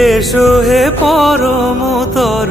এসো হে পরমতর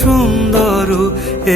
সুন্দর,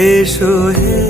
এসো হে।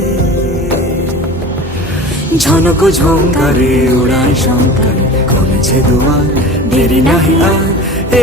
ঝনক ঝঙ্কারে উড়ায় শঙ্কারে কমেছে দুয়ার, দেরি নাহি আর।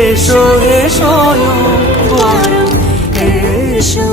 এসো হে স্বয়ং বর, এসো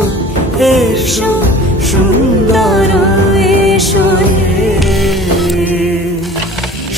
এসো সুন্দর, এসো হে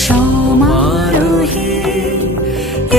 সমারোহে।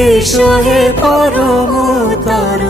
এসো হে পরমতর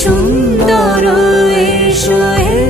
সুন্দর, এসো হে।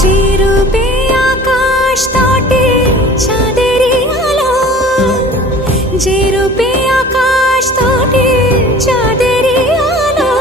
যে রূপে আকাশ তটে চাঁদেরই আলো, যে রূপে আকাশ তটে চাঁদেরই আলো,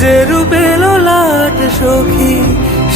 যে রূপে ললাট সখী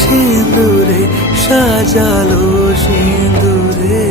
সিঁদুরে সাজালো সিঁদুরে।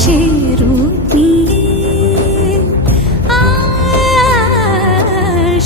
সে রূপ নিয়ে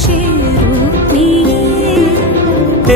সে রূপ নিয়ে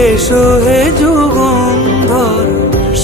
এসো হে যুগন্ধর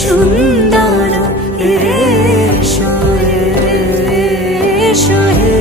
সুন্দর, এসো এসো হে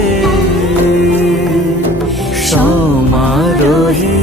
সমারোহে।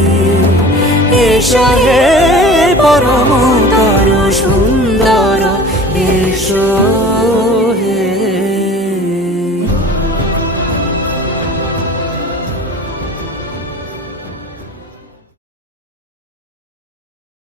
এসো হে পরমতর সুন্দর, এসো।